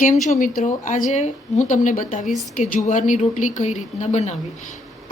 કેમ છો મિત્રો? આજે હું તમને બતાવીશ કે જુવારની રોટલી કઈ રીતના બનાવવી.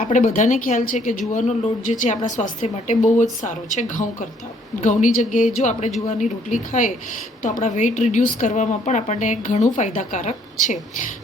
આપણે બધાને ખ્યાલ છે કે જુવારનો લોટ જે છે આપણા સ્વાસ્થ્ય માટે બહુ જ સારો છે ઘઉં કરતાં. ઘઉંની જગ્યાએ જો આપણે જુવારની રોટલી ખાઈએ તો આપણા વેઇટ રિડ્યુસ કરવામાં પણ આપણને ઘણું ફાયદાકારક છે.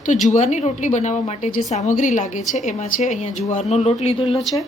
તો જુવારની રોટલી બનાવવા માટે જે સામગ્રી લાગે છે એમાં છે અહીંયા જુવારનો લોટ લીધેલો છે,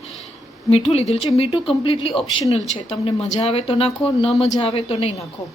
મીઠું લીધેલું છે. મીઠું કમ્પ્લીટલી ઓપ્શનલ છે, તમને મજા આવે તો નાખો, ન મજા આવે તો નહીં નાખો.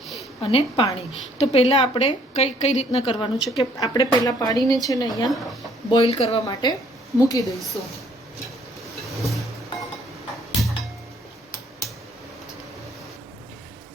અને પાણી. તો પહેલાં આપણે કઈ રીતના કરવાનું છે કે આપણે પહેલાં પાણીને છે ને અહીંયા બોઇલ કરવા માટે મૂકી દઈશું.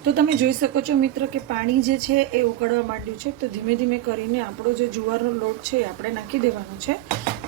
તો તમે જોઈ શકો છો મિત્ર કે પાણી જે છે એ ઉકળવા માંડ્યું છે. તો ધીમે ધીમે કરીને આપણો જે જુવારનો લોટ છે એ આપણે નાખી દેવાનો છે.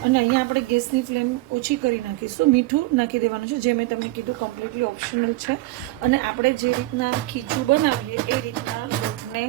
અને અહીંયા આપણે ગેસની ફ્લેમ ઓછી કરી નાખીશું. મીઠું નાખી દેવાનું છે, જે મેં તમને કીધું કમ્પ્લીટલી ઓપ્શનલ છે. અને આપણે જે રીતના ખીચું બનાવીએ એ રીતના લોટને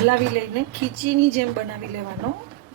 હલાવી લઈને ખીચીની જેમ બનાવી લેવાનો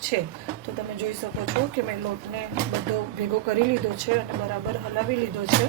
છે. તો તમે જોઈ શકો છો કે મેં લોટને બધો ભેગો કરી લીધો છે અને બરાબર હલાવી લીધો છે.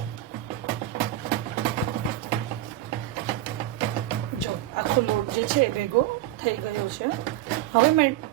જો આખો લોટ જે છે ભેગો થઈ ગયો છે.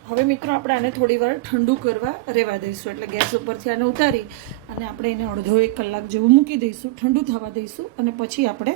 હવે મિત્રો આપણે આને થોડી વાર ઠંડુ કરવા રહેવા દઈશું. એટલે ગેસ ઉપરથી આને ઉતારી અને આપણે એને અડધો 1 કલાક જેવું મૂકી દઈશું, ઠંડુ થવા દઈશું અને પછી આપણે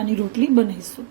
આની રોટલી બનાવીશું.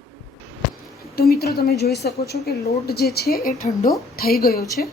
તો મિત્રો તમે જોઈ શકો છો કે લોટ જે છે એ ઠંડો થઈ ગયો છે.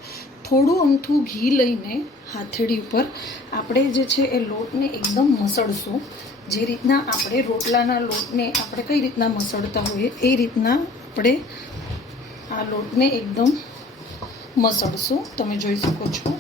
થોડું અમથું ઘી લઈને હાથેળી ઉપર આપણે જે છે એ લોટને એકદમ મસળશું. જે રીતના આપણે રોટલાના લોટને આપણે કઈ રીતના મસળતા હોઈએ એ રીતના આપણે આ લોટને એકદમ મસળશું. તમે જોઈ શકો છો.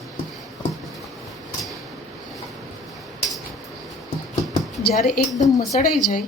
જ્યારે એકદમ મસળાઈ જાય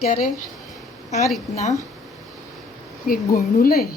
ત્યારે આ રીતના એક ગોળનું લઈ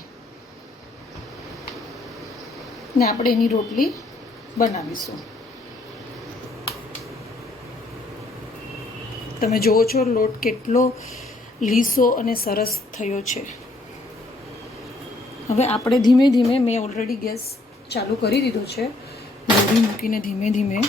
ને આપણે એની રોટલી બનાવીશું. તમે જુઓ છો લોટ કેટલો લીસો અને સરસ થયો છે. હવે આપણે ધીમે ધીમે, મેં ઓલરેડી ગેસ ચાલુ કરી દીધો છે, લોઢી મૂકીને ધીમે ધીમે,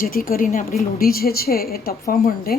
જેથી કરીને આપણી લોઢી જે છે એ તપવા માંડે.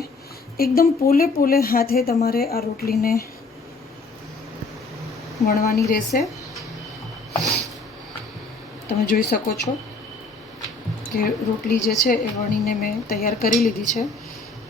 એકદમ પોલે પોલે હાથે તમારે આ રોટલીને વણવાની રહેશે. તમે જોઈ શકો છો કે રોટલી જે છે એ વણીને મેં તૈયાર કરી લીધી છે.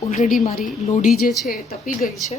ઓલરેડી મારી લોઢી જે છે એ તપી ગઈ છે.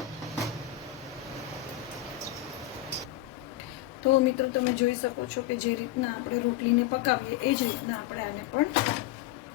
તો મિત્રો તમે જોઈ શકો છો કે જે રીતના આપણે રોટલીને પકાવીએ એ જ રીતના આપણે આને પણ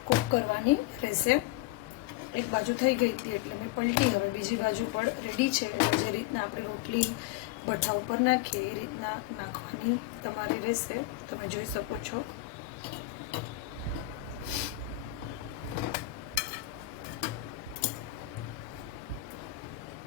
કૂક કરવાની રહેશે. એક બાજુ થઈ ગઈ હતી એટલે મેં પલટી, હવે બીજી બાજુ પણ રેડી છે. જે રીતના આપણે રોટલી ભઠ્ઠા ઉપર નાખીએ એ રીતના નાખવાની તમારે રહેશે. તમે જોઈ શકો છો.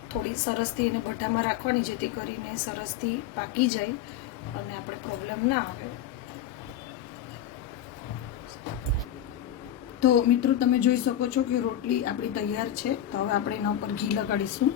થોડી સરસથી એને ભઠ્ઠામાં રાખવાની, જેથી કરીને સરસથી પાકી જાય અને આપણે પ્રોબ્લેમ ના આવે. તો મિત્રો તમે જોઈ શકો છો કે રોટલી આપણી તૈયાર છે. તો હવે આપણે એના ઉપર ઘી લગાડીશું.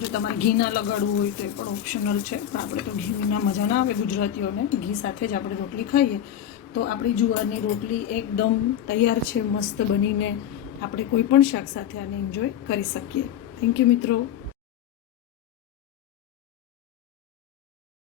જો તમારે ઘી ના લગાડવું હોય તો એ પણ ઓપ્શનલ છે, પણ આપણે તો ઘી વિના મજા ના આવે ગુજરાતીઓને. ઘી સાથે જ આપણે રોટલી ખાઈએ. તો આપણી જુવારની રોટલી એકદમ તૈયાર છે, મસ્ત બનીને. આપણે કોઈ પણ શાક સાથે આને એન્જોય કરી શકીએ. થેન્ક યુ મિત્રો.